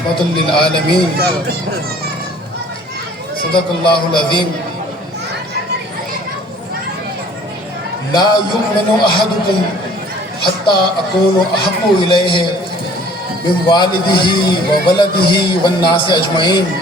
رحمۃ للعالمین۔ صدق اللہ العظیم۔ لا یؤمن احدکم حتی اکون احب الیہ من والدہ وولدہ والناس اجمعین۔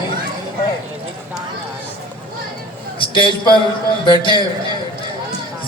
اسٹیج پر بیٹھے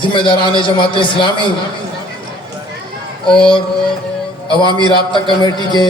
ذمہ داران جماعت اسلامی اور عوامی رابطہ کمیٹی کے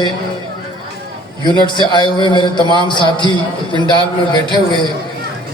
یونٹ سے آئے ہوئے میرے تمام ساتھی پنڈال میں بیٹھے ہوئے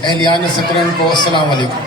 اہلیان سکرین کو السلام علیکم۔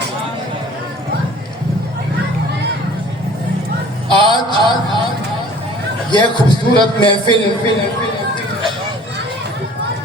آج یہ خوبصورت محفل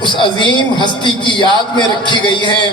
اس عظیم ہستی کی یاد میں رکھی گئی ہے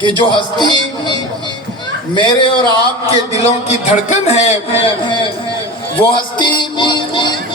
کہ جو ہستی میرے اور آپ کے دلوں کی دھڑکن ہے، وہ ہستی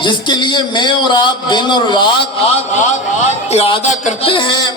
جس کے لیے میں اور آپ دن اور رات ارادہ کرتے ہیں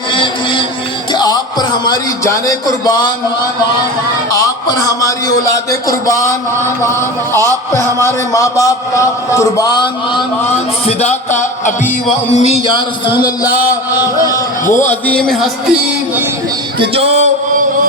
کہ آپ پر ہماری جانیں قربان، آپ پر ہماری اولادیں قربان، آپ پہ ہمارے ماں باپ قربان، فدا کا ابی و امی یا رسول اللہ۔ وہ عظیم ہستی کہ جو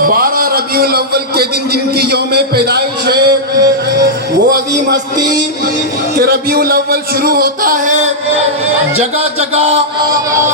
12 ربیع الاول کے دن جن کی یوم پیدائش ہے، وہ عظیم ہستی کہ ربیع الاول شروع ہوتا ہے، جگہ جگہ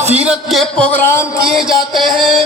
سیرت کے پروگرام کیے جاتے ہیں۔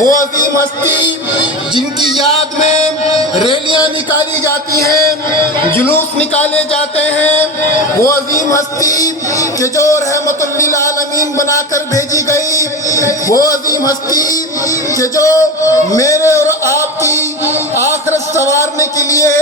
وہ عظیم ہستی جن کی یاد میں ریلیاں نکالی جاتی ہیں، جلوس نکالے جاتے ہیں۔ وہ عظیم ہستی کہ جو رحمت للعالمین بنا کر بھیجی گئی، وہ عظیم ہستی کہ جو میرے اور آپ کی آخرت سنوارنے کے لیے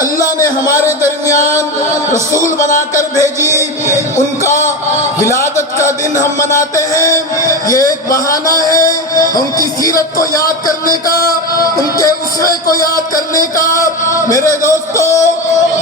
اللہ نے ہمارے درمیان رسول بنا کر بھیجی، ان کا ولادت کا دن ہم مناتے ہیں۔ یہ ایک بہانہ ہے ان کی سیرت کو یاد کرنے کا، ان کے اسوے کو یاد کرنے کا۔ میرے دوستو،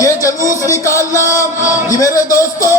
یہ جلوس نکالنا، یہ میرے دوستو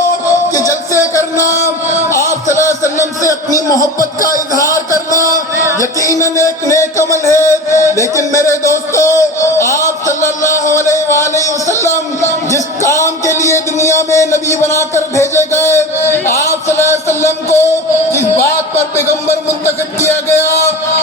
کہ جلسے کرنا، آپ صلی اللہ علیہ وسلم سے اپنی محبت کا اظہار کرنا یقیناً ایک نیک عمل ہے، لیکن میرے دوستو آپ صلی اللہ علیہ وآلہ وسلم جس کام کے لیے دنیا میں نبی بنا کر بھیجے گئے، آپ صلی اللہ علیہ وسلم کو جس بات پر پیغمبر منتخب کیا گیا،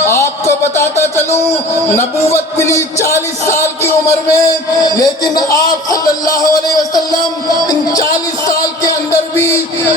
آپ کو بتاتا چلوں نبوت ملی 40 سال کی عمر میں، لیکن آپ صلی اللہ علیہ وسلم ان 40 سال کے اندر بھی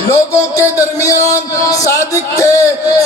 لوگوں کے درمیان صادق تھے،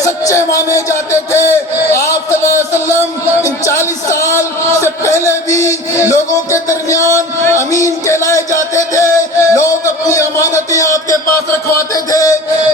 سچے مانے جاتے تھے۔ آپ صلی اللہ علیہ وسلم ان 40 سال سے پہلے بھی لوگوں کے درمیان امین کہلائے جاتے تھے، لوگ اپنی امانتیں آپ کے پاس رکھواتے تھے۔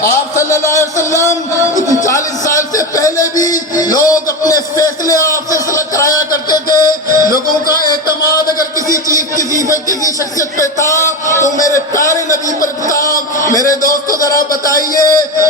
آپ صلی اللہ علیہ وسلم ان 40 سال سے پہلے بھی لوگ اپنے فیصلے آپ سے سلگ کرایا کرتے تھے۔ لوگوں کا اعتماد اگر کسی چیز کسی شخصیت پہ تھا تو میرے پیارے نبی پر تھا۔ میرے دوستو ذرا بتائیے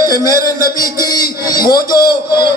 کہ میرے نبی کی وہ جو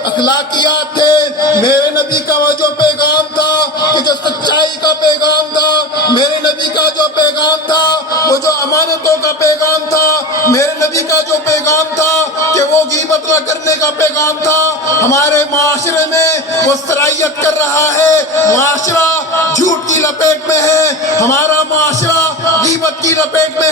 اخلاقیات تھے، میرے نبی کا وہ جو پیغام تھا کہ جو سچائی کا پیغام تھا، میرے نبی کا جو پیغام تھا وہ جو امانتوں کا پیغام تھا، میرے نبی کا جو پیغام تھا کہ وہ غیبت نہ کرنے کا پیغام تھا، ہمارے معاشرے میں وہ سرایت کر رہا ہے۔ معاشرہ جھوٹ کی لپیٹ میں ہے، ہمارا معاشرہ غیبت کی لپیٹ میں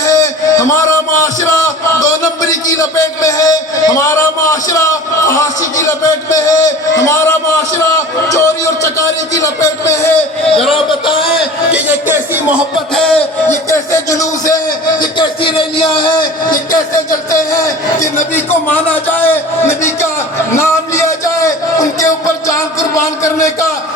ہے، ہمارا معاشرہ دو نمبری کی لپیٹ میں ہے، ہمارا معاشرہ فحاشی کی لپیٹ میں ہے، ہمارا معاشرہ چوری اور چکاری کی لپیٹ میں ہے۔ ذرا بتائیں کہ یہ کیسی محبت ہے، یہ کیسے جلوس ہے، یہ کیسی ریلیاں ہیں، یہ کیسے جلتے ہیں کہ نبی کو مانا جائے، نبی کا نام لیا جائے، ان کے اوپر جان قربان کرنے کا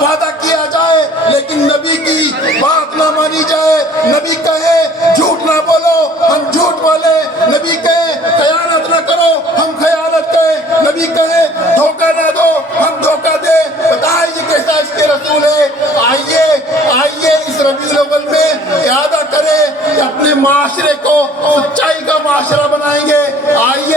وعدہ کیا جائے، لیکن نبی کی بات نہ مانی جائے۔ نبی کہے جھوٹ نہ بولو، ہم جھوٹ بولے، نبی کہے خیانت نہ کرو، ہم خیانت کریں، نبی کہے دھوکہ نہ دو، ہم دھوکہ دے۔ بتائیں یہ کیسا اس کے رسول ہے؟ آئیے اس ربیع الاول میں ارادہ کریں کہ اپنے معاشرے کو سچائی کا معاشرہ بنائیں گے۔ آئیے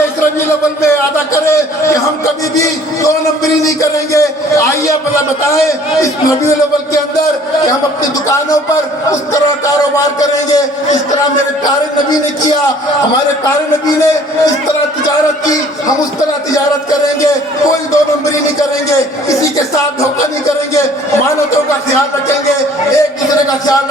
اس ربیع الاول میں ارادہ کریں کہ ہم کبھی بھی دو نمبری نہیں کریں گے۔ آئیے بتائیں اس ربیع الاول کے اندر کہ ہم اپنی دکانوں پر اس طرح کاروبار کریں گے اس طرح میرے پیارے نبی نے کیا، ہمارے پیارے نبی نے اس طرح تجارت کی، ہم اس طرح تجارت کریں گے۔ کوئی دو نمبری نہیں کریں گے، کسی کے ساتھ دھوکہ نہیں کریں گے، امانتوں کا خیال رکھیں گے، ایک دوسرے کا خیال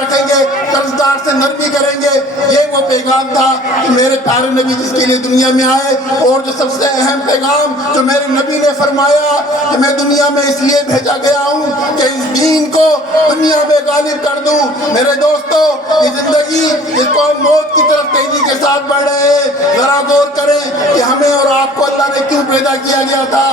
رکھیں گے، قرضدار سے نرمی کریں گے۔ یہ وہ پیغام تھا کہ میرے پیارے نبی جس کے لیے دنیا میں آئے، اور جو سب سے اہم پیغام جو میرے نبی نے فرمایا کہ میں دنیا میں اس لیے بھیجا گیا ہوں کہ اس دین کو دنیا میں غالب کر دوں۔ میرے دوستو، یہ زندگی اس کو موت کی طرف تیزی کے ساتھ بڑھ رہے ہیں۔ ذرا غور کریں کہ ہمیں اور آپ کو اللہ نے کیوں پیدا کیا گیا تھا،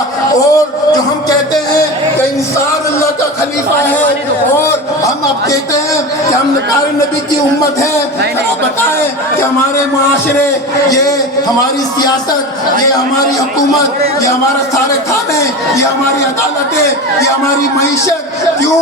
اور جو ہم کہتے ہیں کہ انسان اللہ کا خلیفہ ہے، اور ہم اب کہتے ہیں کہ ہم پیارے نبی کی امت ہیں۔ ذرا بتائیں کہ ہمارے معاشرے، یہ ہماری سیاست، یہ ہماری حکومت، یہ ہمارا سارے کھانے، یہ ہماری عدالتیں، یہ ہماری معیشت کیوں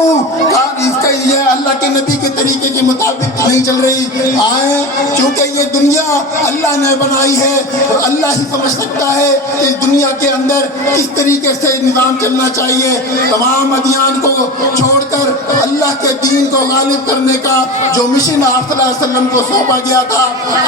اس کا یہ اللہ کے نبی کے طریقے کے مطابق نہیں چل رہی؟ آئیں، کیونکہ یہ دنیا اللہ نے بنائی ہے، اور اللہ ہی سمجھ سکتا ہے کہ اس دنیا کے اندر کس طریقے سے نظام چلنا چاہیے۔ تمام ادیان کو چھوڑ کر اللہ کے دین کو غالب کرنے کا جو مشن آپ صلی اللہ علیہ وسلم کو سونپا گیا تھا،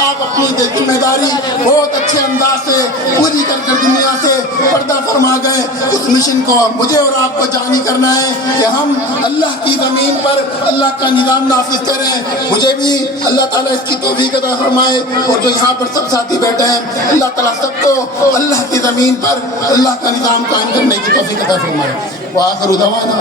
آپ اپنی ذمہ داری بہت اچھے انداز سے پوری کر دنیا سے پردہ فرما گئے۔ اس مشن کو مجھے اور آپ کو جاری کرنا ہے کہ ہم اللہ کی زمین پر اللہ کا نظام نافذ کریں۔ مجھے بھی اللہ تعالیٰ اس کی توفیق عطا فرمائے، اور جو یہاں پر سب ساتھی بیٹھے ہیں، اللہ تعالیٰ سب کو اللہ کی زمین پر اللہ کا نظام قائم کرنے کی توفیق عطا فرمائے۔ وآخر دعوانا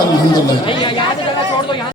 الحمدللہ۔